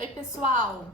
Oi, pessoal!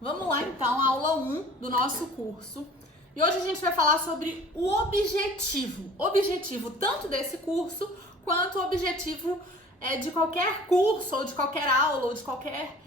Vamos lá, então, a aula 1 do nosso curso. E hoje a gente vai falar sobre o objetivo. Objetivo tanto desse curso, quanto o objetivo de qualquer curso, ou de qualquer aula, ou de qualquer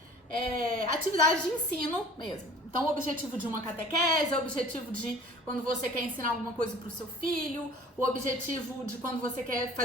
atividade de ensino mesmo. Então, o objetivo de uma catequese, o objetivo de quando você quer ensinar alguma coisa para o seu filho, o objetivo de quando você quer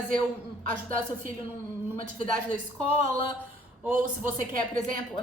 ajudar seu filho numa atividade da escola, ou se você quer, por exemplo,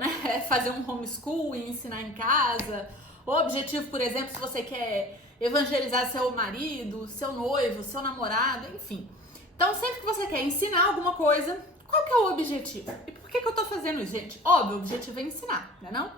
fazer um homeschool e ensinar em casa. O objetivo, por exemplo, se você quer evangelizar seu marido, seu noivo, seu namorado, enfim. Então, sempre que você quer ensinar alguma coisa, qual que é o objetivo? E por que eu tô fazendo isso, gente? Óbvio, o objetivo é ensinar, né não?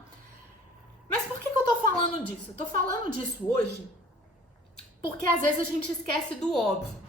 Mas por que eu tô falando disso? Eu tô falando disso hoje porque às vezes a gente esquece do óbvio.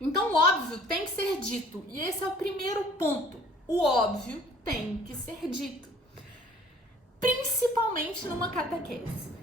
Então, o óbvio tem que ser dito. E esse é o primeiro ponto. O óbvio tem que ser dito. Principalmente numa catequese.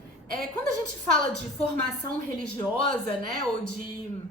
Quando a gente fala de formação religiosa, né, ou de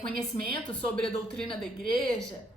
conhecimento sobre a doutrina da igreja,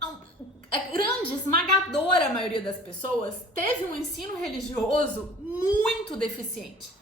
a grande, esmagadora maioria das pessoas teve um ensino religioso muito deficiente.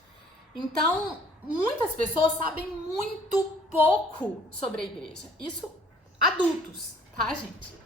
Então, muitas pessoas sabem muito pouco sobre a igreja. Isso, adultos, tá, gente?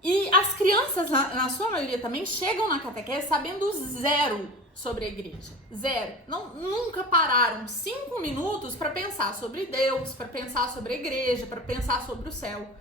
E as crianças, na sua maioria também, chegam na catequese sabendo zero sobre a igreja. Zero. Nunca pararam 5 minutos para pensar sobre Deus, para pensar sobre a igreja, para pensar sobre o céu.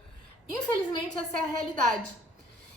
Infelizmente, essa é a realidade.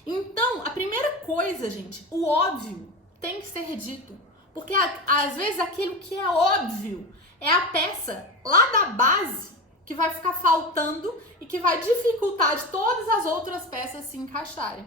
Então, a primeira coisa, gente, o óbvio tem que ser dito. Porque, às vezes, aquilo que é óbvio é a peça lá da base que vai ficar faltando e que vai dificultar de todas as outras peças se encaixarem.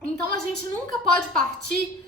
Então, a gente nunca pode partir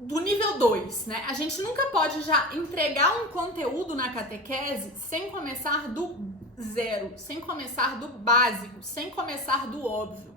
do nível 2, né? A gente nunca pode já entregar um conteúdo na catequese sem começar do zero, sem começar do básico, sem começar do óbvio.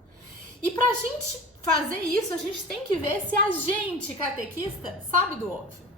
E pra gente fazer isso, a gente tem que ver se a gente, catequista, sabe do óbvio.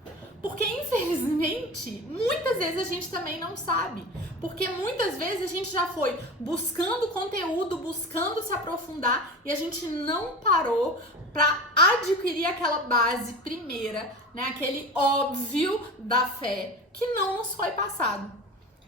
Porque, infelizmente, muitas vezes a gente também não sabe. Porque muitas vezes a gente já foi buscando conteúdo, buscando se aprofundar e a gente não parou para adquirir aquela base primeira, né? Aquele óbvio da fé que não nos foi passado.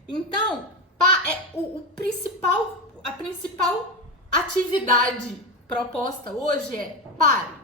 Então, a principal atividade proposta hoje é: pare.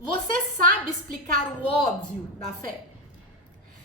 Você sabe explicar o óbvio da fé?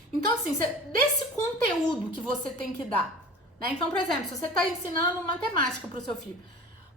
Então, assim, desse conteúdo que você tem que dar, né? Então, por exemplo, se você está ensinando matemática para o seu filho,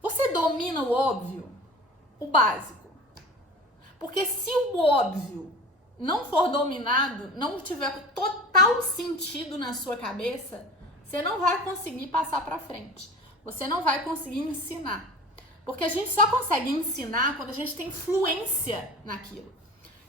você domina o óbvio, o básico? Porque se o óbvio não for dominado, não tiver total sentido na sua cabeça, você não vai conseguir passar para frente. Você não vai conseguir ensinar. Porque a gente só consegue ensinar quando a gente tem fluência naquilo.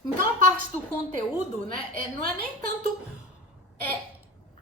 Então, a parte do conteúdo, né, não é nem tanto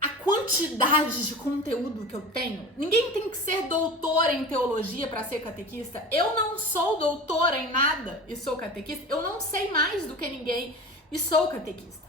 a quantidade de conteúdo que eu tenho. Ninguém tem que ser doutora em teologia para ser catequista. Eu não sou doutora em nada e sou catequista. Eu não sei mais do que ninguém e sou catequista.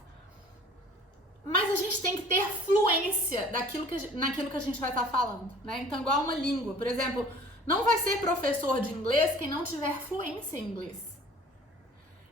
Mas a gente tem que ter fluência naquilo que a gente vai estar falando, né? Então, igual uma língua. Por exemplo, não vai ser professor de inglês quem não tiver fluência em inglês.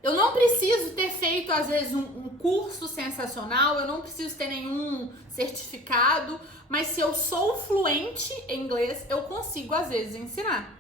Eu não preciso ter feito, às vezes, um curso sensacional, eu não preciso ter nenhum certificado, mas se eu sou fluente em inglês, eu consigo, às vezes, ensinar.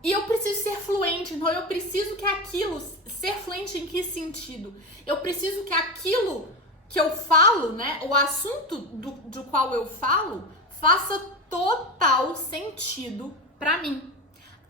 E eu preciso ser fluente, então eu preciso que aquilo, ser fluente em que sentido? Eu preciso que aquilo que eu falo, né, o assunto do qual eu falo, faça total sentido para mim.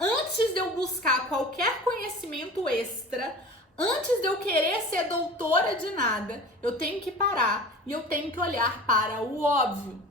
Antes de eu buscar qualquer conhecimento extra, antes de eu querer ser doutora de nada, eu tenho que parar e eu tenho que olhar para o óbvio.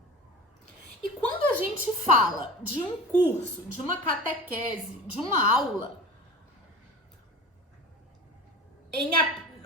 E quando a gente fala de um curso, de uma catequese, de uma aula,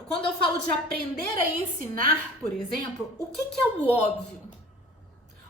quando eu falo de aprender a ensinar, por exemplo, o que é o óbvio?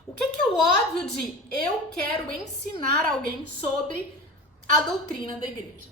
O que é o óbvio de eu quero ensinar alguém sobre a doutrina da igreja?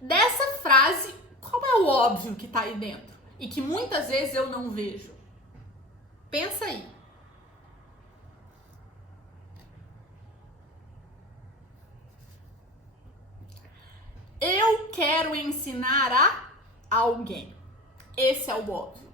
Dessa frase, qual é o óbvio que tá aí dentro? E que muitas vezes eu não vejo? Pensa aí. eu quero ensinar a alguém. Esse é o óbvio.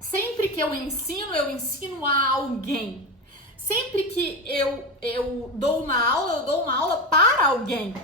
Sempre que eu ensino a alguém. Sempre que eu dou uma aula para alguém.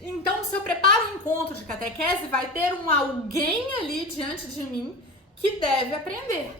Então, se eu preparo um encontro de catequese, vai ter um alguém ali diante de mim que deve aprender.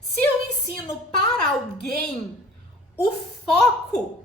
Se eu ensino para alguém, o foco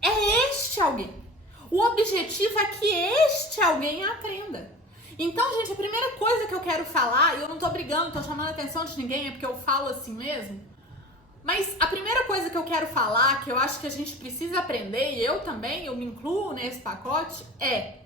é este alguém. O objetivo é que este alguém aprenda. Então, gente, a primeira coisa que eu quero falar, e eu não tô brigando, não tô chamando a atenção de ninguém, é porque eu falo assim mesmo, mas a primeira coisa que eu quero falar, que eu acho que a gente precisa aprender, e eu também, eu me incluo nesse pacote, é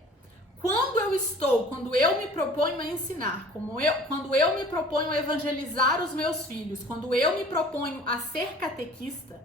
quando eu me proponho a ensinar, quando eu me proponho a evangelizar os meus filhos, quando eu me proponho a ser catequista,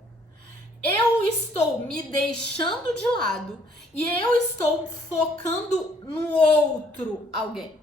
eu estou me deixando de lado e eu estou focando no outro alguém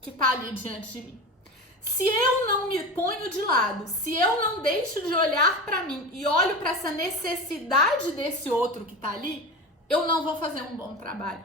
que tá ali diante de mim. Se eu não me ponho de lado, se eu não deixo de olhar para mim e olho para essa necessidade desse outro que tá ali, eu não vou fazer um bom trabalho.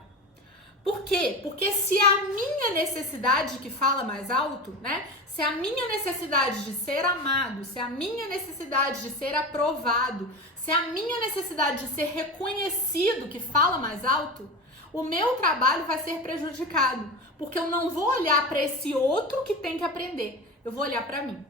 Por quê? Porque se a minha necessidade que fala mais alto, né? Se a minha necessidade de ser amado, se a minha necessidade de ser aprovado, se a minha necessidade de ser reconhecido que fala mais alto, o meu trabalho vai ser prejudicado. Porque eu não vou olhar para esse outro que tem que aprender. Eu vou olhar para mim.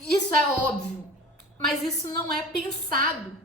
Isso é óbvio, mas isso não é pensado.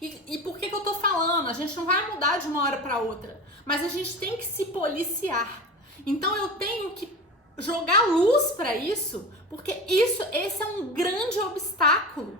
E por que eu tô falando? A gente não vai mudar de uma hora para outra, mas a gente tem que se policiar. Então eu tenho que jogar luz para isso, porque esse é um grande obstáculo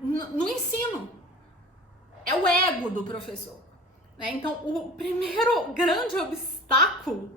no ensino. É o ego do professor, né? Então o primeiro grande obstáculo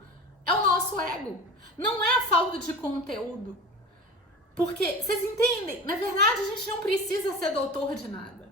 é o nosso ego. Não é a falta de conteúdo. Porque, vocês entendem? Na verdade, a gente não precisa ser doutor de nada.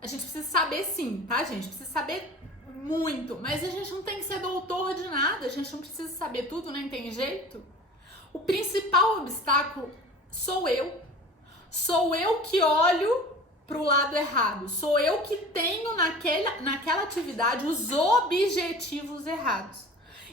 A gente precisa saber sim, tá, gente? Precisa saber muito, mas a gente não tem que ser doutor de nada, a gente não precisa saber tudo, nem tem jeito. O principal obstáculo sou eu. Sou eu que olho pro lado errado. Sou eu que tenho naquela atividade os objetivos errados.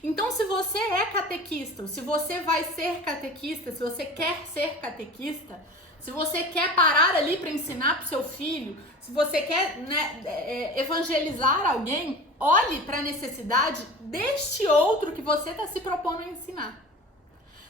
Então, se você é catequista, se você vai ser catequista, se você quer ser catequista, se você quer parar ali para ensinar pro seu filho, se você quer, né, evangelizar alguém, olhe para a necessidade deste outro que você está se propondo a ensinar.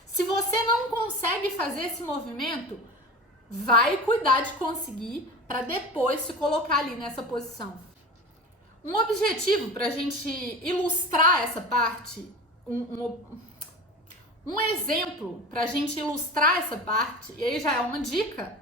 Se você não consegue fazer esse movimento, vai cuidar de conseguir para depois se colocar ali nessa posição. Um objetivo para a gente ilustrar essa parte, um exemplo para a gente ilustrar essa parte, e aí já é uma dica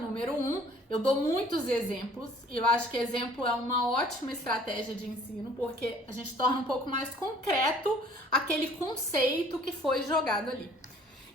número 1, eu dou muitos exemplos, e eu acho que exemplo é uma ótima estratégia de ensino, porque a gente torna um pouco mais concreto aquele conceito que foi jogado ali.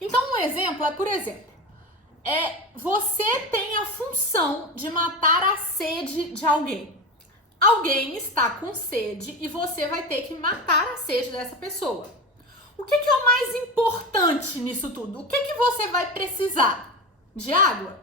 Então um exemplo é, por exemplo, você tem a função de matar a sede de alguém. Alguém está com sede e você vai ter que matar a sede dessa pessoa. O que é o mais importante nisso tudo? O que você vai precisar? De água,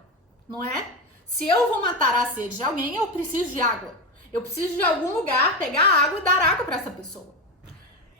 não é? Se eu vou matar a sede de alguém, eu preciso de água. Eu preciso de algum lugar pegar água e dar água para essa pessoa.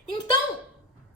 Então,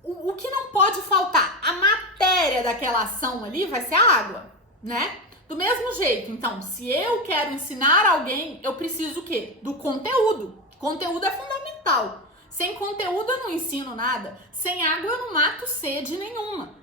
o que não pode faltar? A matéria daquela ação ali vai ser a água, né? Do mesmo jeito, então, se eu quero ensinar alguém, eu preciso o quê? Do conteúdo. Conteúdo é fundamental. Sem conteúdo eu não ensino nada. Sem água eu não mato sede nenhuma.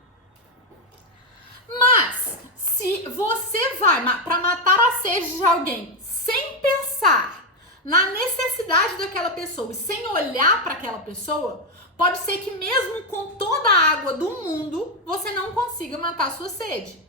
Mas, se você vai para matar a sede de alguém sem pensar na necessidade daquela pessoa e sem olhar para aquela pessoa, pode ser que mesmo com toda a água do mundo, você não consiga matar a sua sede.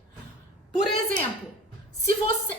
Por exemplo,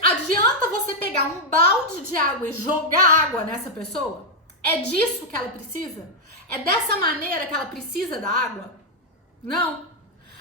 adianta você pegar um balde de água e jogar água nessa pessoa? É disso que ela precisa? É dessa maneira que ela precisa da água? Não.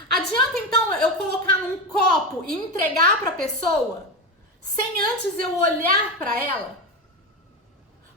Adianta então eu colocar num copo e entregar para a pessoa sem antes eu olhar para ela?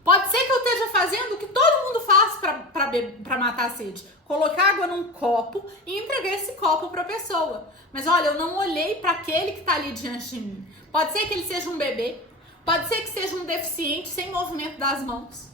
Pode ser que eu esteja fazendo o que todo mundo faz para matar a sede. Colocar água num copo e entregar esse copo para a pessoa. Mas olha, eu não olhei para aquele que está ali diante de mim. Pode ser que ele seja um bebê. Pode ser que seja um deficiente sem movimento das mãos.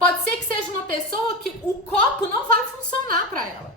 Pode ser que seja uma pessoa que o copo não vai funcionar para ela.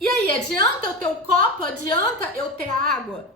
E aí, adianta eu ter o copo? Adianta eu ter a água?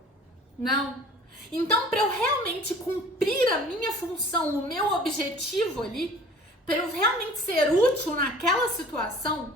Não. Então, para eu realmente cumprir a minha função, o meu objetivo ali, para eu realmente ser útil naquela situação,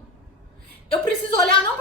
eu preciso olhar não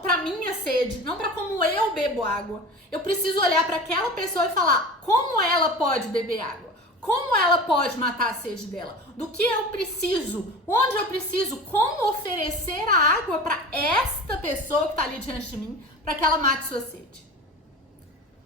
para minha sede, não para como eu bebo água. Eu preciso olhar para aquela pessoa e falar como ela pode beber água, como ela pode matar a sede dela, do que eu preciso, onde eu preciso, como oferecer a água para esta pessoa que está ali diante de mim, para que ela mate sua sede.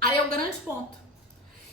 Aí é o grande ponto.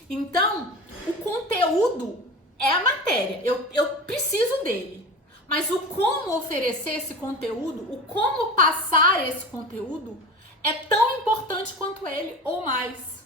Então, o conteúdo é a matéria, eu preciso dele. Mas o como oferecer esse conteúdo, o como passar esse conteúdo, é tão importante quanto ele ou mais.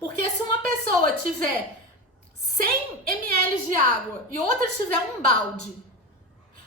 Porque se uma pessoa tiver 100 ml de água e outra tiver um balde,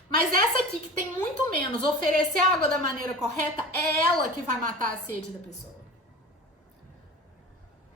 mas essa aqui que tem muito menos, oferecer a água da maneira correta, é ela que vai matar a sede da pessoa.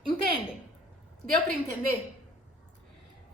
Entendem? Deu pra entender?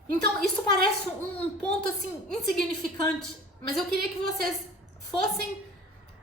Então, isso parece um ponto, assim, insignificante, mas eu queria que vocês fossem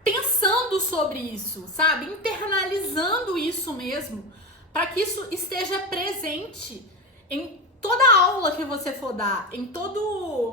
pensando sobre isso, sabe? Internalizando isso mesmo, para que isso esteja presente em toda aula que você for dar, em todo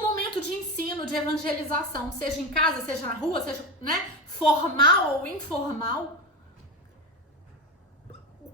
momento de ensino, de evangelização, seja em casa, seja na rua, seja, né, formal ou informal.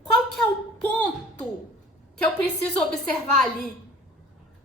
Qual que é o ponto que eu preciso observar ali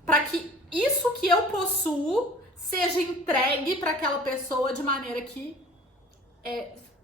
para que isso que eu possuo seja entregue para aquela pessoa de maneira que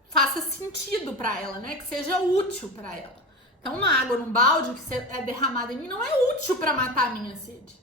faça sentido para ela, né? Que seja útil para ela. Então, uma água num balde que é derramada em mim não é útil para matar a minha sede.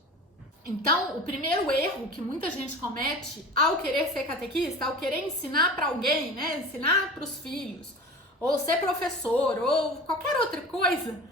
Então, o primeiro erro que muita gente comete ao querer ser catequista, ao querer ensinar para alguém, né? Ensinar para os filhos, ou ser professor, ou qualquer outra coisa,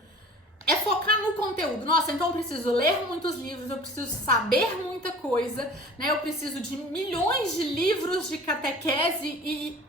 é focar no conteúdo. Nossa, então eu preciso ler muitos livros, eu preciso saber muita coisa, né? Eu preciso de milhões de livros de catequese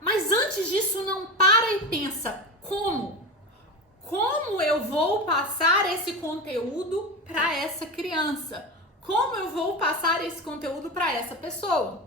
Mas antes disso, não para e pensa, como? Como eu vou passar esse conteúdo para essa criança? Como eu vou passar esse conteúdo para essa pessoa?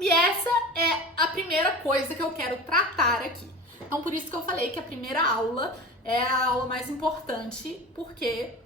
E essa é a primeira coisa que eu quero tratar aqui. Então, por isso que eu falei que a primeira aula é a aula mais importante, porque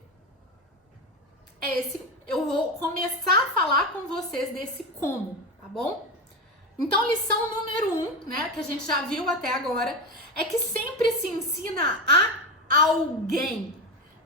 eu vou começar a falar com vocês desse como, tá bom? Então, lição número 1, né, que a gente já viu até agora, é que sempre se ensina a alguém.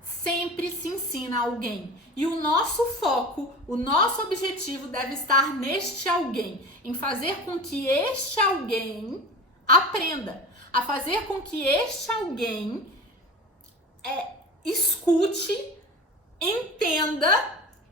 Sempre se ensina a alguém. E o nosso foco, o nosso objetivo deve estar neste alguém, em fazer com que este alguém aprenda, a fazer com que este alguém escute, entenda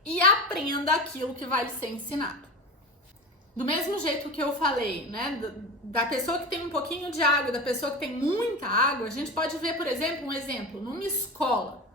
e aprenda aquilo que vai lhe ser ensinado. Do mesmo jeito que eu falei, né, da pessoa que tem um pouquinho de água, da pessoa que tem muita água, a gente pode ver, por exemplo, numa escola.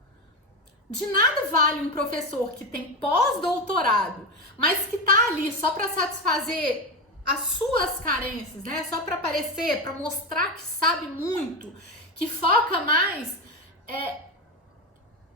De nada vale um professor que tem pós-doutorado, mas que tá ali só para satisfazer as suas carências, né, só para aparecer, para mostrar que sabe muito, que foca mais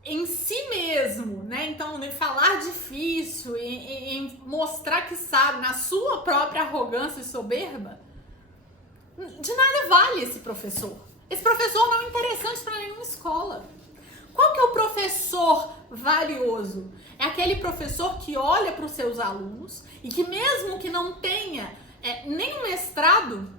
em si mesmo, né? Então, em falar difícil, em mostrar que sabe, na sua própria arrogância e soberba, de nada vale esse professor. Esse professor não é interessante para nenhuma escola. Qual que é o professor valioso? É aquele professor que olha para os seus alunos e que mesmo que não tenha nenhum mestrado,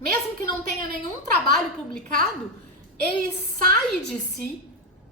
mesmo que não tenha nenhum trabalho publicado, ele sai de si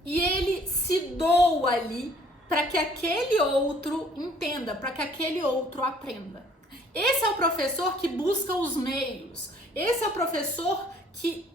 e ele se doa ali para que aquele outro entenda, para que aquele outro aprenda. Esse é o professor que busca os meios. Esse é o professor que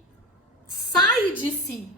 sai de si.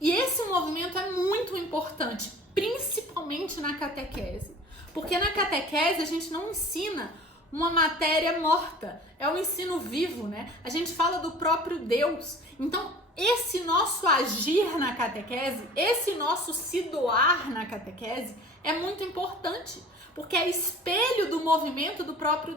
E esse movimento é muito importante, principalmente na catequese. Porque na catequese a gente não ensina uma matéria morta, é um ensino vivo, né? A gente fala do próprio Deus. Então, esse nosso agir na catequese, esse nosso se doar na catequese é muito importante, porque é espelho do movimento do próprio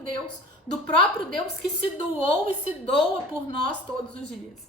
Deus que se doou e se doa por nós todos os dias.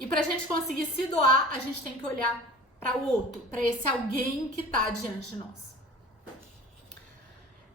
E para a gente conseguir se doar, a gente tem que olhar para o outro, para esse alguém que está diante de nós.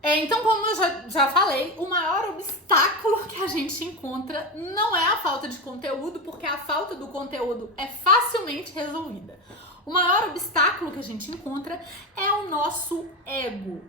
Então, como eu já falei, o maior obstáculo que a gente encontra não é a falta de conteúdo, porque a falta do conteúdo é facilmente resolvida. O maior obstáculo que a gente encontra é o nosso ego.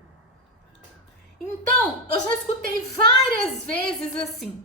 Então, eu já escutei várias vezes assim,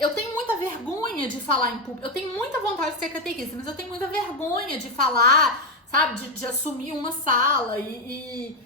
eu tenho muita vergonha de falar em público, eu tenho muita vontade de ser catequista, mas eu tenho muita vergonha de falar, sabe, de assumir uma sala e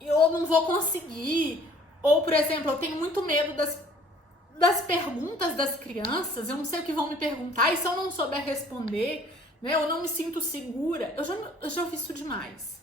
eu não vou conseguir. Ou, por exemplo, eu tenho muito medo das perguntas das crianças, eu não sei o que vão me perguntar, e se eu não souber responder, né, eu não me sinto segura. Eu já ouvi isso demais.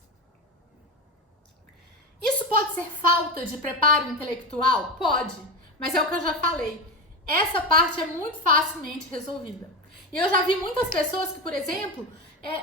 Isso pode ser falta de preparo intelectual? Pode, mas é o que eu já falei. Essa parte é muito facilmente resolvida. E eu já vi muitas pessoas que, por exemplo,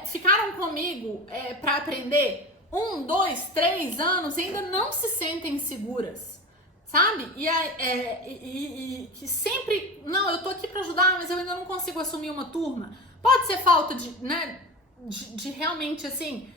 ficaram comigo para aprender 1, 2, 3 anos e ainda não se sentem seguras, sabe? E que sempre, não, eu tô aqui para ajudar, mas eu ainda não consigo assumir uma turma. Pode ser falta de realmente, assim,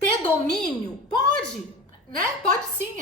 ter domínio? Pode, né? Pode sim,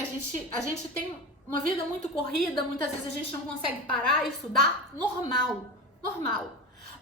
a gente tem uma vida muito corrida, muitas vezes a gente não consegue parar e estudar, normal.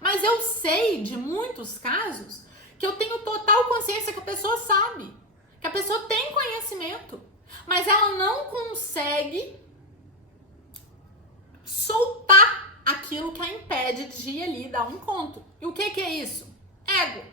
Mas eu sei de muitos casos que eu tenho total consciência que a pessoa sabe, que a pessoa tem conhecimento, mas ela não consegue soltar aquilo que a impede de ir ali dar um encontro. E o que é isso? Ego.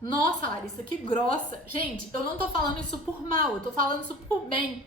Nossa, Larissa, que grossa. Gente, eu não tô falando isso por mal, eu tô falando isso por bem.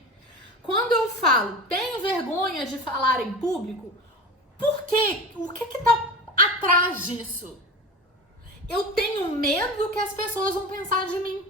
Quando eu falo, tenho vergonha de falar em público, por quê? O que tá atrás disso? Eu tenho medo do que as pessoas vão pensar de mim.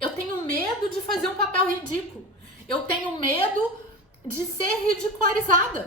Eu tenho medo de fazer um papel ridículo. Eu tenho medo de ser ridicularizada.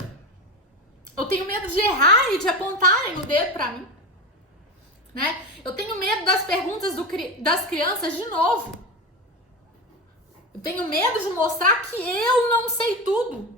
Eu tenho medo de errar e de apontarem o dedo pra mim, né? Eu tenho medo das perguntas das crianças de novo. Eu tenho medo de mostrar que eu não sei tudo.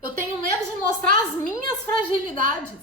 Eu tenho medo de mostrar as minhas fragilidades.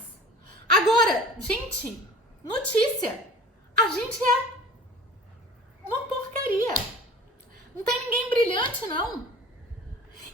Agora, gente, notícia. A gente é uma porcaria. Não tem ninguém brilhante, não.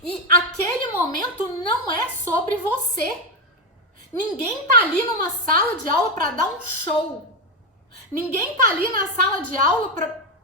E aquele momento não é sobre você. Ninguém tá ali numa sala de aula para dar um show. Ninguém tá ali na sala de aula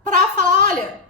pra falar, olha,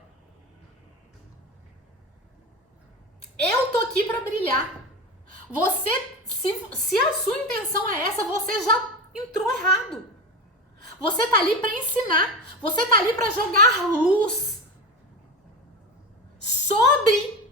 eu tô aqui para brilhar. Você, se a sua intenção é essa, você já entrou errado. Você tá ali para ensinar. Você tá ali para jogar luz sobre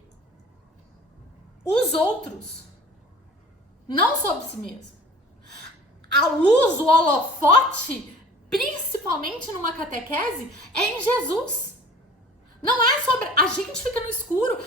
os outros, não sobre si mesmo. A luz, o holofote, principalmente numa catequese, é em Jesus. Não é sobre... A gente fica no escuro.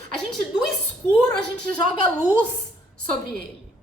Do escuro, a gente joga luz sobre ele.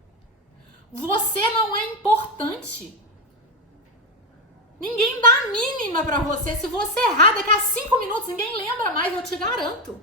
Você não é importante. Ninguém dá a mínima pra você. Se você errar, daqui a 5 minutos, ninguém lembra mais, eu te garanto.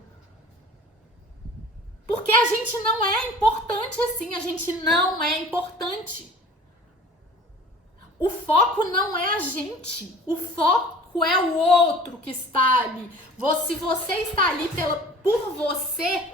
Porque a gente não é importante assim. A gente não é importante. O foco não é a gente. O foco é o outro que está ali. Se você está ali por você,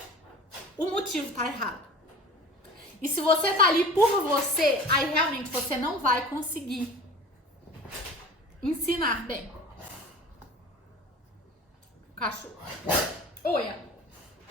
o motivo está errado. E se você está ali por você, aí realmente você não vai conseguir ensinar bem. O cachorro. Oi, amor.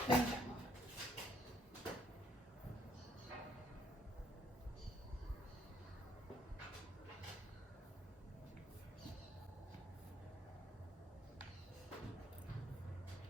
Vem cá.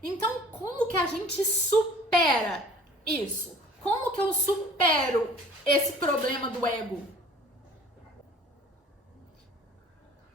Então, como que a gente supera isso? Como que eu supero esse problema do ego?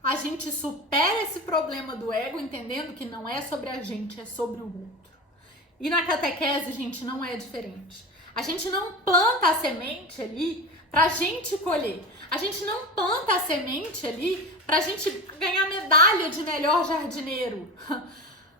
A gente supera esse problema do ego entendendo que não é sobre a gente, é sobre o outro. E na catequese, gente, não é diferente. A gente não planta a semente ali pra gente colher. A gente não planta a semente ali pra gente ganhar medalha de melhor jardineiro.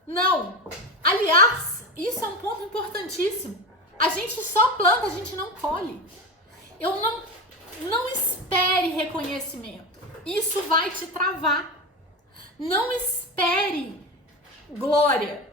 Não. Aliás, isso é um ponto importantíssimo. A gente só planta, a gente não colhe. Não espere reconhecimento. Isso vai te travar. Não espere glória.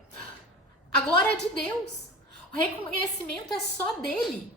A glória é de Deus. O reconhecimento é só dele.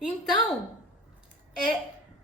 Então,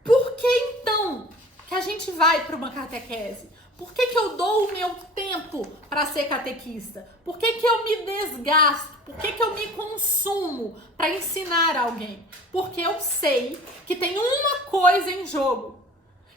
por que então que a gente vai para uma catequese? Por que eu dou o meu tempo para ser catequista? Por que eu me desgasto? Por que eu me consumo para ensinar alguém? Porque eu sei que tem uma coisa em jogo,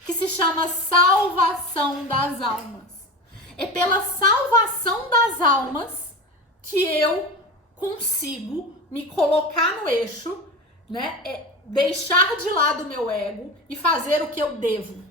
que se chama salvação das almas. É pela salvação das almas que eu consigo me colocar no eixo, né? Deixar de lado o meu ego e fazer o que eu devo.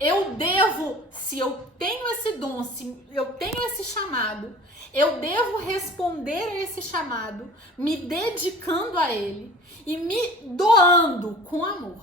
Eu devo, se eu tenho esse dom, se eu tenho esse chamado, eu devo responder a esse chamado, me dedicando a ele e me doando com amor.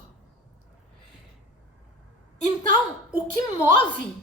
Então, o que move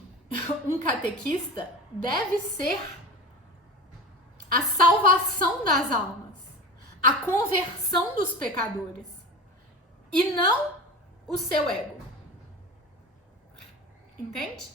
um catequista deve ser a salvação das almas, a conversão dos pecadores, e não o seu ego. Entende?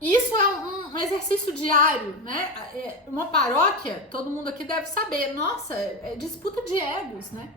Isso é um exercício diário, né? Uma paróquia, todo mundo aqui deve saber, nossa, é disputa de egos, né?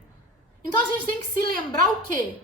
Então a gente tem que se lembrar o quê?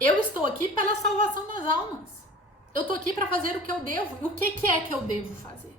Eu estou aqui pela salvação das almas. Eu estou aqui para fazer o que eu devo. E o que é que eu devo fazer?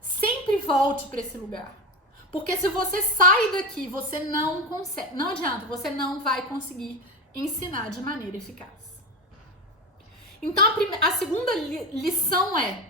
Sempre volte para esse lugar. Porque se você sai daqui, você não consegue, não adianta, você não vai conseguir ensinar de maneira eficaz. Então a segunda lição é: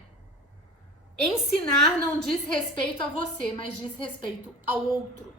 ensinar não diz respeito a você, mas diz respeito ao outro.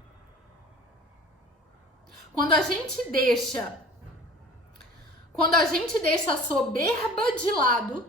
Quando a gente deixa a soberba de lado,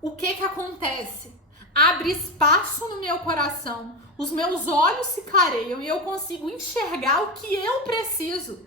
o que acontece? Abre espaço no meu coração, os meus olhos se clareiam e eu consigo enxergar o que eu preciso.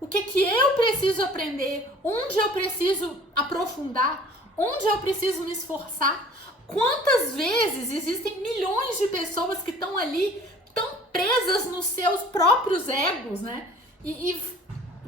O que eu preciso aprender, onde eu preciso aprofundar, onde eu preciso me esforçar. Quantas vezes existem milhões de pessoas que estão ali, tão presas nos seus próprios egos, né? E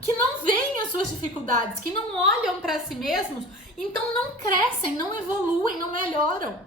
que não veem as suas dificuldades, que não olham para si mesmos, então não crescem, não evoluem, não melhoram.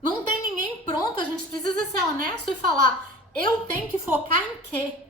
Não tem ninguém pronto, a gente precisa ser honesto e falar: eu tenho que focar em quê?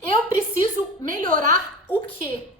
Eu preciso melhorar o quê?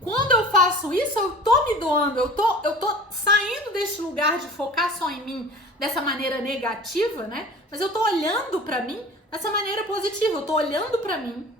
Quando eu faço isso, eu tô me doando, eu tô saindo deste lugar de focar só em mim dessa maneira negativa, né? Mas eu tô olhando pra mim dessa maneira positiva, eu tô olhando pra mim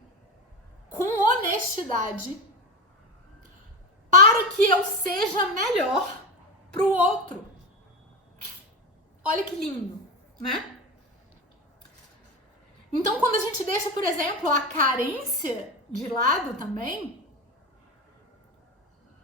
com honestidade para que eu seja melhor pro outro. Olha que lindo, né? Então, quando a gente deixa, por exemplo, a carência de lado também,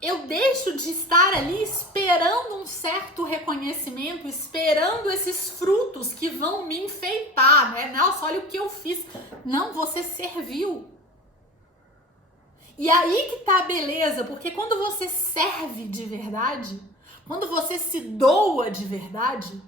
eu deixo de estar ali esperando um certo reconhecimento, esperando esses frutos que vão me enfeitar, né? Nossa, olha o que eu fiz. Não, você serviu. E aí que tá a beleza, porque quando você serve de verdade, quando você se doa de verdade,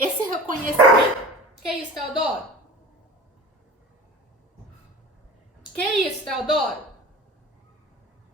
esse reconhecimento... Que isso, Teodoro? Que isso, Teodoro?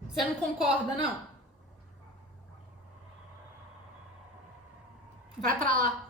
Você não concorda, não? Vai pra lá.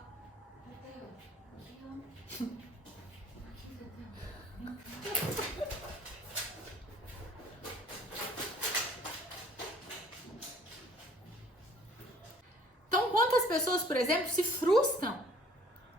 Então, quantas pessoas, por exemplo, se frustram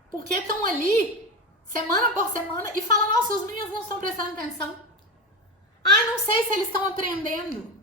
porque estão ali semana por semana e falam: nossa, os meninos não estão prestando atenção. Ah, não sei se eles estão aprendendo.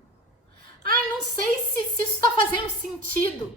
Ah, não sei se isso está fazendo sentido.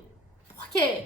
Por quê?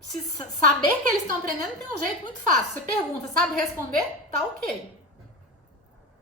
Se saber que eles estão aprendendo tem um jeito muito fácil. Você pergunta, sabe responder? Tá ok.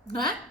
Não é?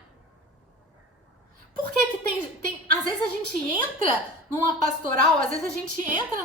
Por que tem... Às vezes a gente entra numa pastoral, às vezes a gente entra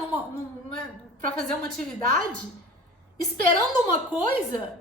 pra fazer uma atividade esperando uma coisa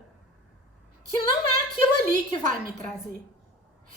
que não é aquilo ali que vai me trazer.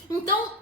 Então,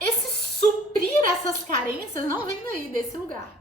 esse suprir essas carências não vem daí, desse lugar.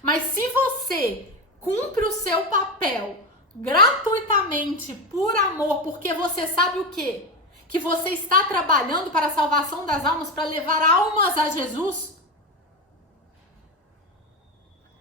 Mas se você cumpre o seu papel gratuitamente, por amor, porque você sabe o quê? Que você está trabalhando para a salvação das almas, para levar almas a Jesus,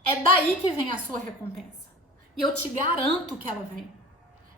é daí que vem a sua recompensa. E eu te garanto que ela vem.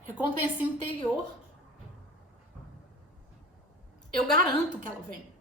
Recompensa interior. Eu garanto que ela vem.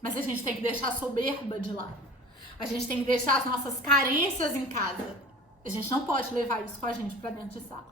Mas a gente tem que deixar a soberba de lado. A gente tem que deixar as nossas carências em casa. A gente não pode levar isso com a gente pra dentro de sala.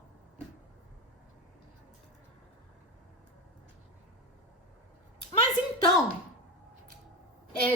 Mas então,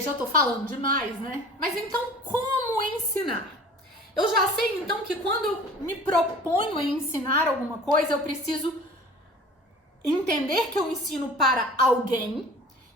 já tô falando demais, né? Mas então, como ensinar? Eu já sei, então, que quando eu me proponho a ensinar alguma coisa, eu preciso entender que eu ensino para alguém.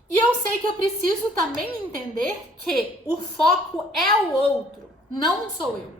E eu sei que eu preciso também entender que o foco é o outro, não sou eu.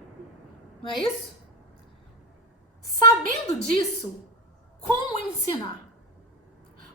Não é isso? Sabendo disso, como ensinar?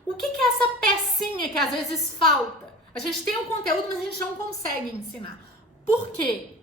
O que é essa pecinha que às vezes falta? A gente tem um conteúdo, mas a gente não consegue ensinar. Por quê?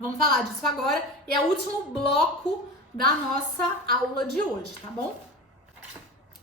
Vamos falar disso agora. E é o último bloco da nossa aula de hoje, tá bom?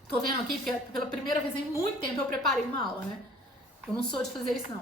Tô vendo aqui que pela primeira vez em muito tempo eu preparei uma aula, né? Eu não sou de fazer isso, não.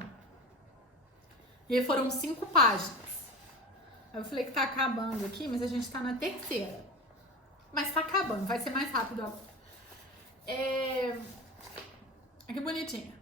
E aí foram 5 páginas. Eu falei que tá acabando aqui, mas a gente tá na terceira. Mas tá acabando, vai ser mais rápido agora. Que bonitinha.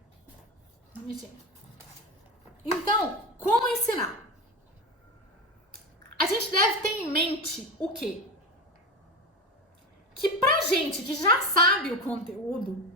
Bonitinha. Então, como ensinar? A gente deve ter em mente o quê? Que pra gente que já sabe o conteúdo,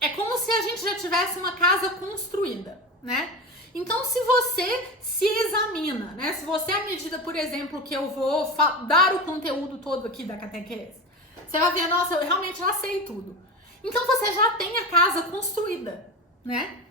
é como se a gente já tivesse uma casa construída, né? Então, se você se examina, né? Se você, à medida, por exemplo, que eu vou dar o conteúdo todo aqui da catequese, você vai ver, nossa, eu realmente já sei tudo. Então, você já tem a casa construída, né?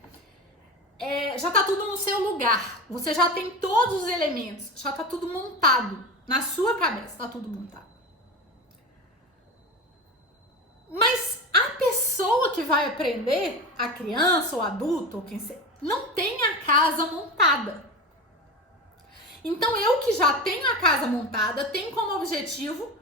Já tá tudo no seu lugar. Você já tem todos os elementos, já tá tudo montado. Na sua cabeça tá tudo montado. Mas a pessoa que vai aprender, a criança, o adulto, ou quem seja, não tem a casa montada. Então, eu que já tenho a casa montada, tenho como objetivo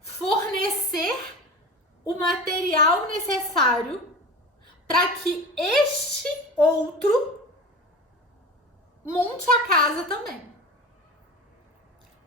fornecer o material necessário para que este outro monte a casa também.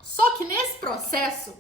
Só que nesse processo,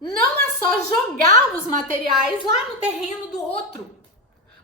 não é só jogar os materiais lá no terreno do outro.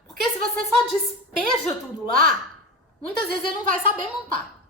Porque se você só despeja tudo lá, muitas vezes ele não vai saber montar.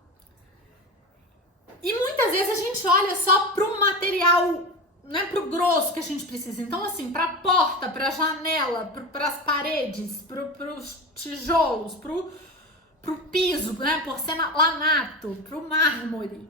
E muitas vezes a gente olha só pro material, né, pro grosso que a gente precisa. Então, assim, pra porta, pra janela, pras paredes, pros tijolos, pro piso, né, porcelanato, pro mármore.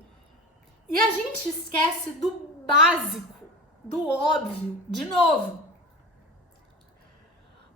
E a gente esquece do básico, do óbvio, de novo.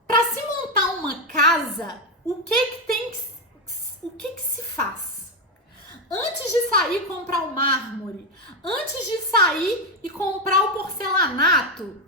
Para se montar uma casa, o que se faz? Antes de sair comprar o mármore, antes de sair e comprar o porcelanato,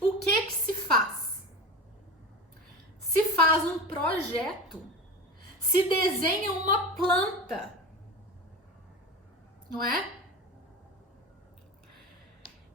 o que se faz? Se faz um projeto, se desenha uma planta, não é?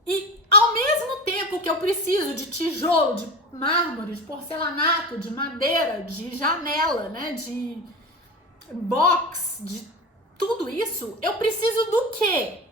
E ao mesmo tempo que eu preciso de tijolo, de mármore, de porcelanato, de madeira, de janela, né, de box, de tudo isso, eu preciso do quê?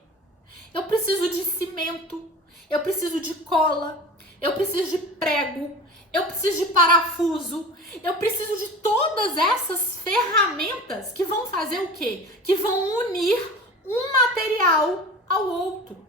Eu preciso de cimento, eu preciso de cola, eu preciso de prego, eu preciso de parafuso, eu preciso de todas essas ferramentas que vão fazer o quê? Que vão unir um material ao outro.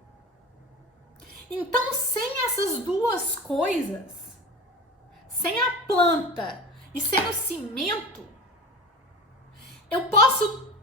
Então, sem essas duas coisas, sem a planta e sem o cimento, eu posso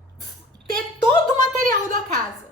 ter todo o material da casa,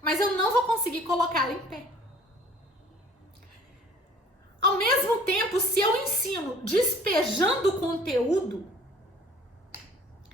mas eu não vou conseguir colocá-la em pé. Ao mesmo tempo, se eu ensino despejando o conteúdo,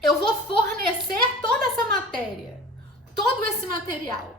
eu vou fornecer toda essa matéria, todo esse material.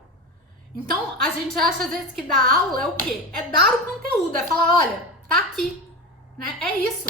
Então, a gente acha às vezes que dar aula é o quê? É dar o conteúdo, é falar, olha, tá aqui, né? É isso.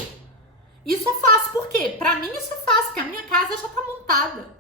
Isso é fácil, por quê? Pra mim isso é fácil, porque a minha casa já tá montada.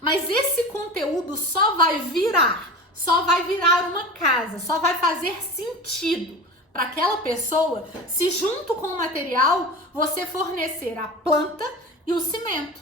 Mas esse conteúdo só vai virar, só vai virar uma casa, só vai fazer sentido para aquela pessoa se junto com o material você fornecer a planta e o cimento,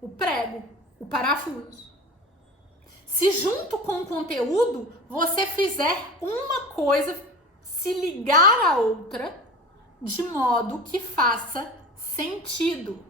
o prego, o parafuso. Se junto com o conteúdo você fizer uma coisa se ligar à outra de modo que faça sentido.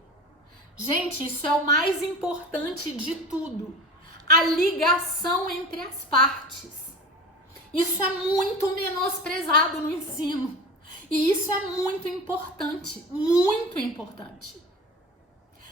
Gente, isso é o mais importante de tudo. A ligação entre as partes. Isso é muito menosprezado no ensino. E isso é muito importante, muito importante.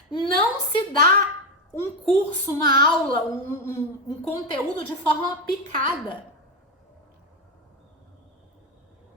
Não se dá um curso, uma aula, um conteúdo de forma picada.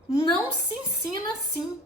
Não se ensina assim.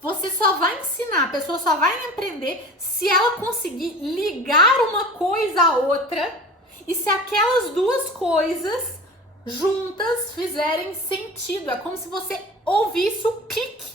Você só vai ensinar, a pessoa só vai aprender se ela conseguir ligar uma coisa à outra e se aquelas duas coisas juntas fizerem sentido. É como se você ouvisse o clique.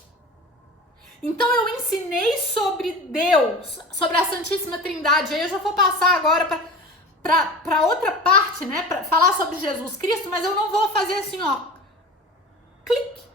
Então eu ensinei sobre Deus, sobre a Santíssima Trindade. Aí eu já vou passar agora para outra parte, né? Para falar sobre Jesus Cristo, mas eu não vou fazer assim, ó. Clique.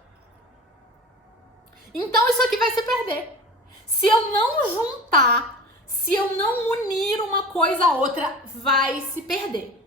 Então isso aqui vai se perder. Se eu não juntar, se eu não unir uma coisa a outra, vai se perder.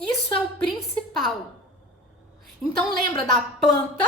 Isso é o principal. Então lembra da planta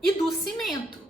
e do cimento.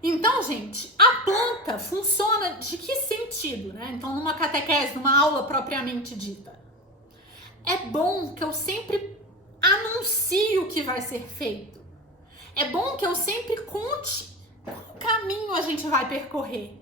Então, gente, a planta funciona de que sentido, né? Então, numa catequese, numa aula propriamente dita, é bom que eu sempre anuncie o que vai ser feito. É bom que eu sempre conte qual caminho a gente vai percorrer.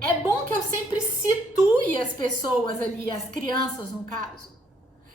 É bom que eu sempre situe as pessoas ali, as crianças no caso.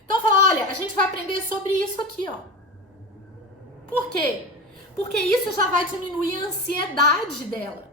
Então, fala, olha, a gente vai aprender sobre isso aqui, ó. Por quê? Porque isso já vai diminuir a ansiedade dela.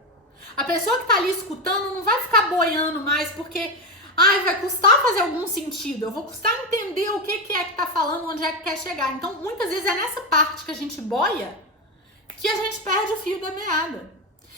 A pessoa que tá ali escutando não vai ficar boiando mais porque vai custar fazer algum sentido. Eu vou custar entender o que é que tá falando, onde é que quer chegar. Então, muitas vezes é nessa parte que a gente boia que a gente perde o fio da meada.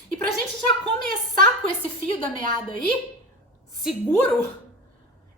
E pra gente já começar com esse fio da meada aí, seguro,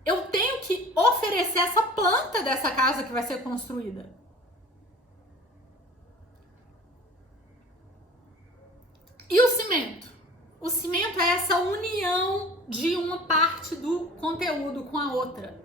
eu tenho que oferecer essa planta dessa casa que vai ser construída. E o cimento? O cimento é essa união de uma parte do conteúdo com a outra.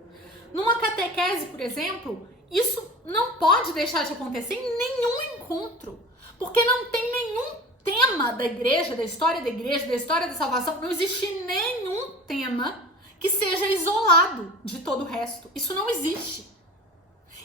Numa catequese, por exemplo, isso não pode deixar de acontecer em nenhum encontro. Porque não tem nenhum tema da igreja, da história da salvação. Não existe nenhum tema que seja isolado de todo o resto. Isso não existe.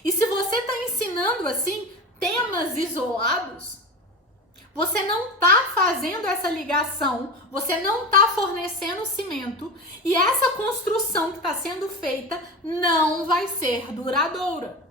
E se você está ensinando assim temas isolados, você não está fazendo essa ligação, você não está fornecendo cimento e essa construção que está sendo feita não vai ser duradoura.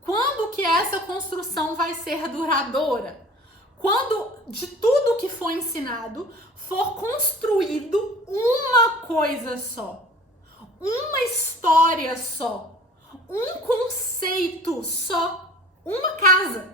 Quando que essa construção vai ser duradoura? Quando de tudo que foi ensinado for construído uma coisa só, uma história só, um conceito só, uma casa.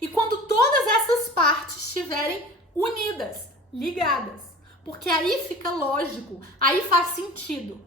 E quando todas essas partes estiverem unidas, ligadas, porque aí fica lógico, aí faz sentido,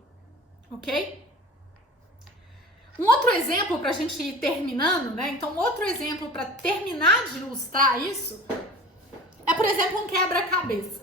ok? Um outro exemplo para a gente ir terminando, né? Então, outro exemplo para terminar de ilustrar isso é, por exemplo, um quebra-cabeça.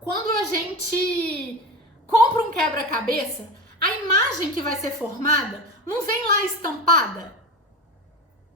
Quando a gente compra um quebra-cabeça, a imagem que vai ser formada não vem lá estampada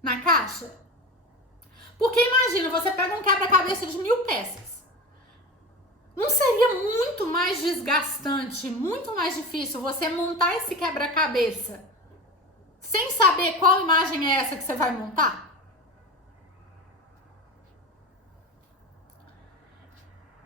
na caixa? Porque imagina, você pega um quebra-cabeça de 1000 peças. Não seria muito mais desgastante, muito mais difícil você montar esse quebra-cabeça sem saber qual imagem é essa que você vai montar?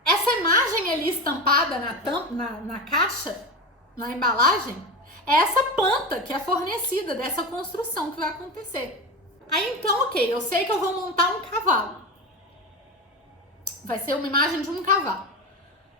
Essa imagem ali estampada na caixa, na embalagem, é essa planta que é fornecida dessa construção que vai acontecer. Aí então, ok, eu sei que eu vou montar um cavalo. Vai ser uma imagem de um cavalo.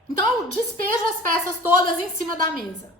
Então eu despejo as peças todas em cima da mesa.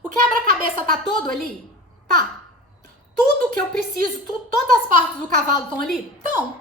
O quebra-cabeça tá todo ali? Tá. Tudo que eu preciso, todas as partes do cavalo estão ali? Estão.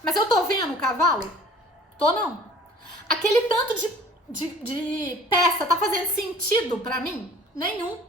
Mas eu tô vendo o cavalo? Tô não. Aquele tanto de de peça tá fazendo sentido pra mim? Nenhum.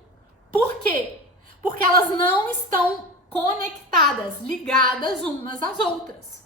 Por quê? Porque elas não estão conectadas, ligadas umas às outras.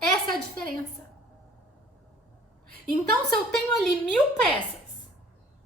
Essa é a diferença. Então, se eu tenho ali 1000 peças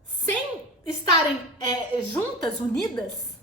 sem estarem juntas, unidas,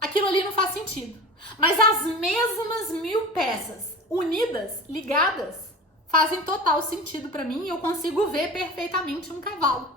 aquilo ali não faz sentido. Mas as mesmas 1000 peças unidas, ligadas, fazem total sentido pra mim e eu consigo ver perfeitamente um cavalo.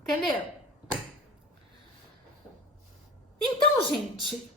Entendeu? Então, gente,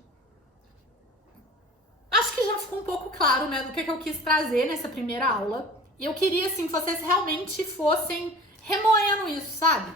acho que já ficou um pouco claro, né, do que eu quis trazer nessa primeira aula. E eu queria, assim, que vocês realmente fossem remoendo isso, sabe?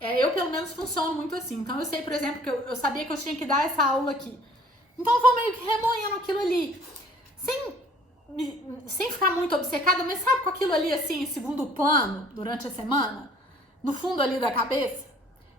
Eu, pelo menos, funciono muito assim. Então, eu sei, por exemplo, que eu sabia que eu tinha que dar essa aula aqui. Então, eu vou meio que remoendo aquilo ali. Sem ficar muito obcecada, mas sabe, com aquilo ali, assim, em segundo plano, durante a semana? No fundo ali da cabeça?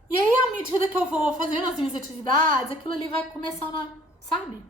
E aí, à medida que eu vou fazendo as minhas atividades, aquilo ali vai começando a, sabe?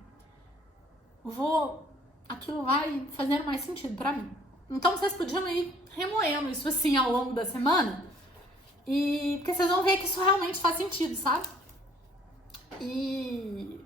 Aquilo vai fazendo mais sentido pra mim. Então, vocês podiam ir remoendo isso, assim, ao longo da semana. Porque vocês vão ver que isso realmente faz sentido, sabe? E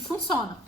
funciona.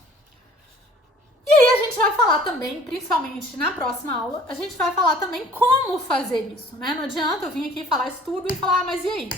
E aí a gente vai falar também, principalmente na próxima aula, a gente vai falar também como fazer isso, né? Não adianta eu vir aqui falar isso tudo e falar, mas e aí?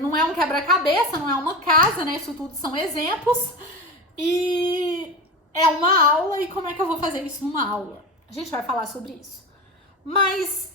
Não é um quebra-cabeça, não é uma casa, né? Isso tudo são exemplos. E é uma aula, e como é que eu vou fazer isso numa aula? A gente vai falar sobre isso. Mas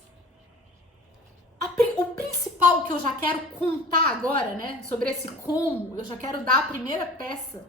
o principal que eu já quero contar agora, né? Sobre esse como, eu já quero dar a primeira peça,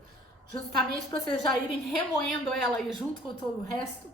justamente para vocês já irem remoendo ela aí junto com todo o resto.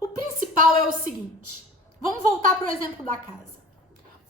O principal é o seguinte, vamos voltar para o exemplo da casa.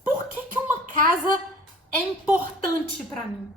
Por que uma casa é importante para mim?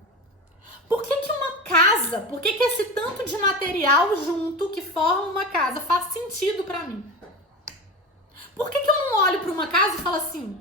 Por que uma casa, por que esse tanto de material junto que forma uma casa faz sentido para mim? Por que eu não olho para uma casa e falo assim,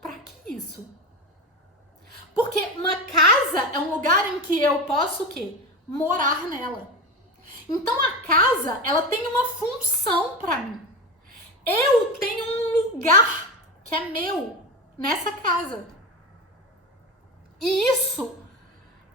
para que isso? Porque uma casa é um lugar em que eu posso o quê? Morar nela. Então a casa, ela tem uma função para mim. Eu tenho um lugar que é meu nessa casa. E isso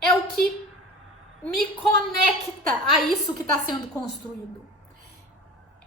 é o que me conecta a isso que está sendo construído.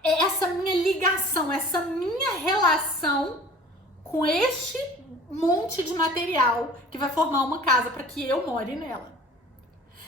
É essa minha ligação, essa minha relação com este monte de material que vai formar uma casa para que eu more nela.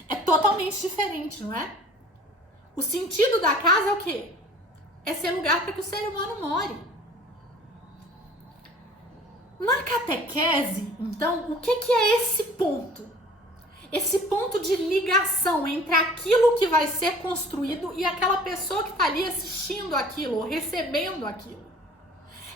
É totalmente diferente, não é? O sentido da casa é o quê? É ser lugar para que o ser humano more. Na catequese, então, o que é esse ponto? Esse ponto de ligação entre aquilo que vai ser construído e aquela pessoa que está ali assistindo aquilo, ou recebendo aquilo.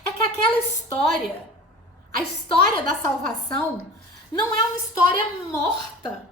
É que aquela história, a história da salvação, não é uma história morta.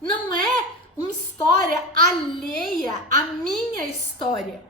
Não é uma história alheia à minha história.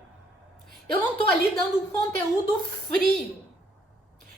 Eu não estou ali dando um conteúdo frio.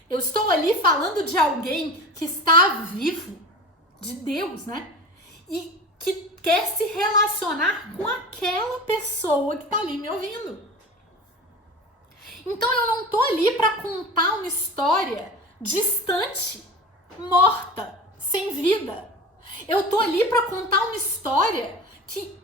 Eu estou ali falando de alguém que está vivo, de Deus, né? E que quer se relacionar com aquela pessoa que está ali me ouvindo. Então eu não estou ali para contar uma história distante, morta, sem vida. Eu estou ali para contar uma história que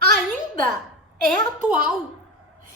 ainda é atual.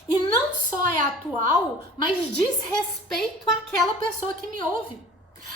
E não só é atual, mas diz respeito àquela pessoa que me ouve.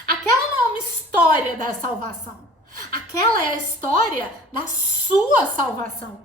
Aquela não é uma história da salvação. Aquela é a história da sua salvação.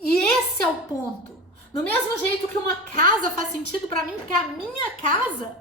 E esse é o ponto. Do mesmo jeito que uma casa faz sentido para mim, porque é a minha casa,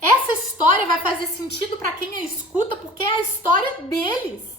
essa história vai fazer sentido para quem a escuta, porque é a história deles.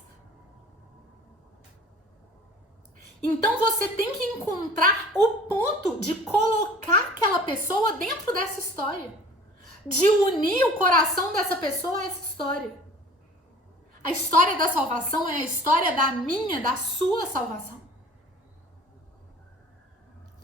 Então você tem que encontrar o ponto de colocar aquela pessoa dentro dessa história. De unir o coração dessa pessoa a essa história. A história da salvação é a história da minha, da sua salvação.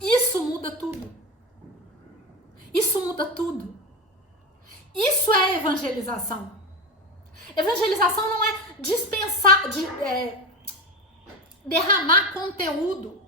Isso muda tudo. Isso muda tudo. Isso é evangelização. Evangelização não é dispensar, derramar conteúdo.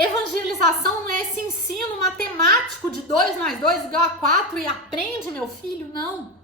Evangelização não é esse ensino matemático de 2 mais 2 igual a 4 e aprende, meu filho, não.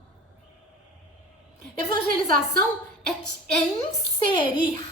Evangelização é inserir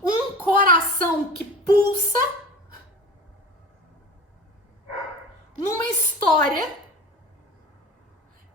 um coração que pulsa numa história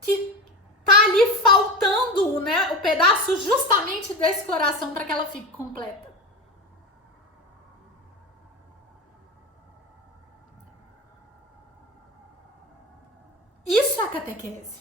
que tá ali faltando, né, o pedaço justamente desse coração para que ela fique completa. Isso é a catequese.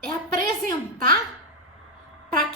É apresentar para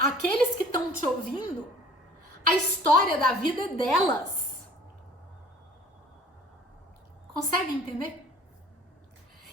aqueles que estão te ouvindo a história da vida delas. Consegue entender?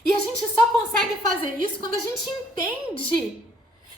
E a gente só consegue fazer isso quando a gente entende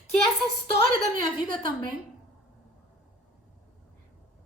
que essa é a história da minha vida também.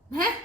Né?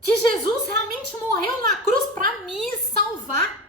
Que Jesus realmente morreu na cruz para me salvar.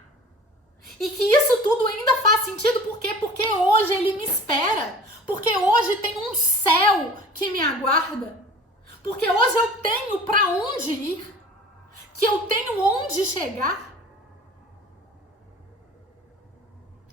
E que isso tudo ainda faz sentido, por quê? Porque hoje ele me espera. Porque hoje tem um céu que me aguarda. Porque hoje eu tenho para onde ir. Que eu tenho onde chegar.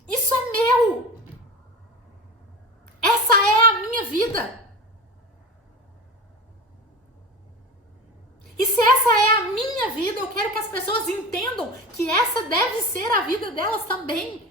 Isso é meu. Essa é a minha vida. E se essa é a minha vida, eu quero que as pessoas entendam que essa deve ser a vida delas também.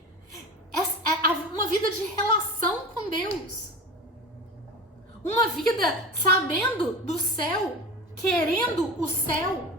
É uma vida de relação com Deus. Uma vida sabendo do céu, querendo o céu.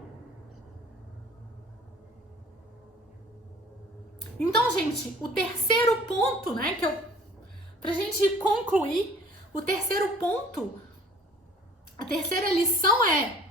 Então, gente, o terceiro ponto, né, pra gente concluir, o terceiro ponto, a terceira lição é: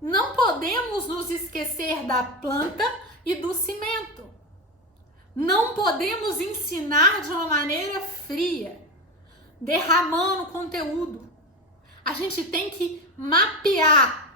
não podemos nos esquecer da planta e do cimento. Não podemos ensinar de uma maneira fria, derramando conteúdo. A gente tem que mapear,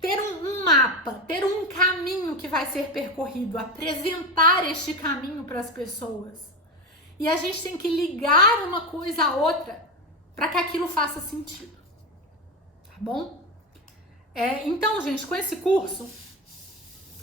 ter um mapa, ter um caminho que vai ser percorrido, apresentar este caminho para as pessoas. E a gente tem que ligar uma coisa à outra para que aquilo faça sentido. Tá bom? Então, gente, com esse curso,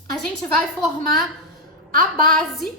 a gente vai formar a base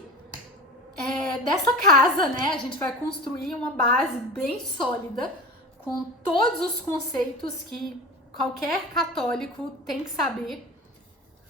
dessa casa, né? A gente vai construir uma base bem sólida, com todos os conceitos que qualquer católico tem que saber.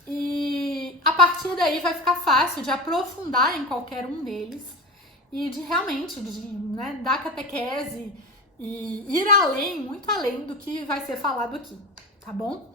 E a partir daí vai ficar fácil de aprofundar em qualquer um deles e de realmente né, dar catequese e ir além, muito além do que vai ser falado aqui, tá bom?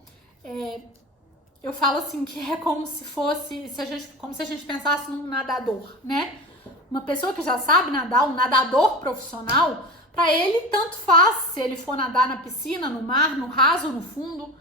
Eu falo assim que é como se fosse, como se a gente pensasse num nadador, né? Uma pessoa que já sabe nadar, um nadador profissional, para ele tanto faz se ele for nadar na piscina, no mar, no raso, no fundo,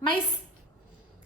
mas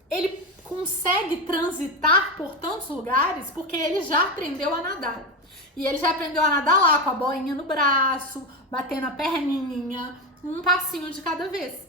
ele consegue transitar por tantos lugares porque ele já aprendeu a nadar. E ele já aprendeu a nadar lá com a boinha no braço, batendo a perninha, um passinho de cada vez.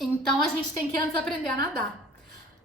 Então a gente tem que antes aprender a nadar.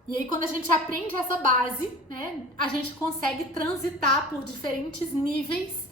E aí quando a gente aprende essa base, né, a gente consegue transitar por diferentes níveis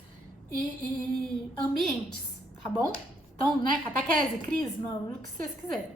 e ambientes, tá bom? Então, né, catequese, crisma, o que vocês quiserem.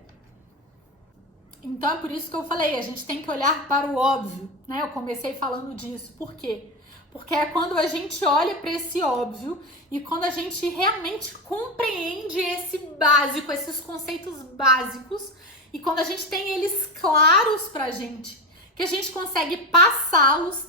Então é por isso que eu falei, a gente tem que olhar para o óbvio, né? Eu comecei falando disso. Por quê? Porque é quando a gente olha para esse óbvio e quando a gente realmente compreende esse básico, esses conceitos básicos, e quando a gente tem eles claros pra gente, que a gente consegue passá-los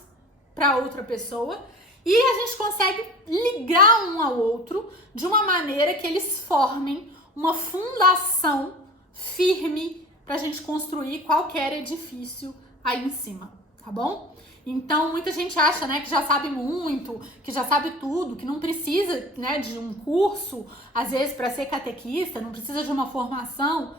para outra pessoa e a gente consegue ligar um ao outro de uma maneira que eles formem uma fundação firme pra gente construir qualquer edifício aí em cima, tá bom? Então, muita gente acha, né, que já sabe muito, que já sabe tudo, que não precisa, né, de um curso, às vezes, para ser catequista, não precisa de uma formação,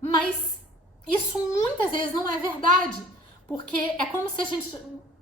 mas isso muitas vezes não é verdade, porque é como se a gente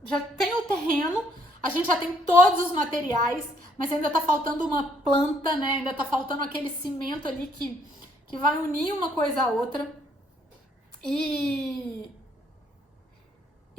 já tem o terreno, a gente já tem todos os materiais, mas ainda tá faltando uma planta, né, ainda tá faltando aquele cimento ali que vai unir uma coisa à outra e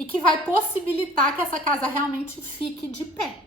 que vai possibilitar que essa casa realmente fique de pé.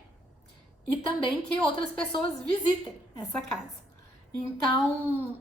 E também que outras pessoas visitem essa casa. Então,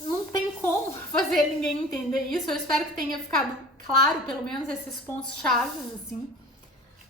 não tem como fazer ninguém entender isso. Eu espero que tenha ficado claro, pelo menos, esses pontos chaves, assim.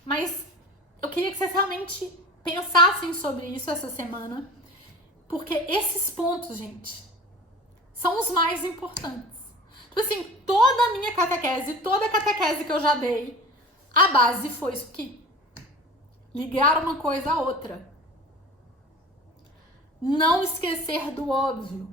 Mas eu queria que vocês realmente pensassem sobre isso essa semana, porque esses pontos, gente, são os mais importantes. Tipo assim, toda a minha catequese, toda a catequese que eu já dei, a base foi isso aqui. Ligar uma coisa à outra. Não esquecer do óbvio.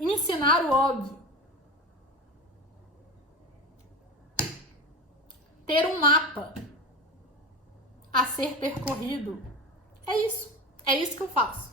Ensinar o óbvio. Ter um mapa a ser percorrido. É isso. É isso que eu faço.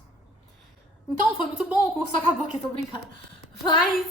Então, foi muito bom, o curso acabou aqui, tô brincando. Mas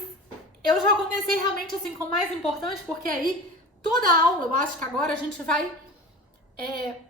eu já comecei realmente assim com o mais importante, porque aí toda aula, eu acho que agora a gente vai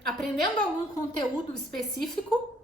aprendendo algum conteúdo específico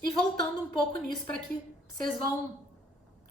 e voltando um pouco nisso para que vocês vão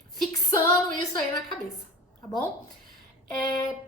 fixando isso aí na cabeça, tá bom?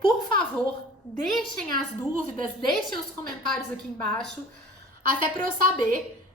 Por favor, deixem as dúvidas, deixem os comentários aqui embaixo, até para eu saber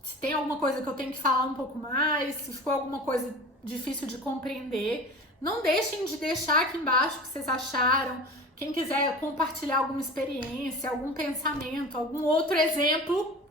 se tem alguma coisa que eu tenho que falar um pouco mais, se ficou alguma coisa difícil de compreender. Não deixem de deixar aqui embaixo o que vocês acharam. Quem quiser compartilhar alguma experiência, algum pensamento, algum outro exemplo.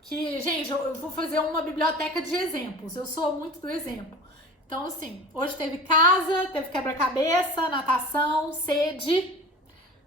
Que, gente, eu vou fazer uma biblioteca de exemplos. Eu sou muito do exemplo. Então, assim, hoje teve casa, teve quebra-cabeça, natação, sede.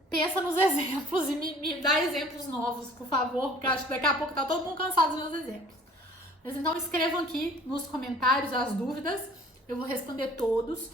Pensa nos exemplos e me dá exemplos novos, por favor, porque eu acho que daqui a pouco tá todo mundo cansado dos meus exemplos. Mas então escrevam aqui nos comentários as dúvidas, eu vou responder todos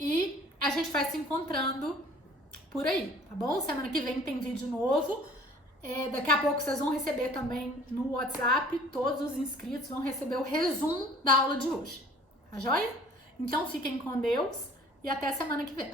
e a gente vai se encontrando por aí, tá bom? Semana que vem tem vídeo novo. Daqui a pouco vocês vão receber também no WhatsApp, todos os inscritos vão receber o resumo da aula de hoje, tá joia? Então fiquem com Deus e até semana que vem.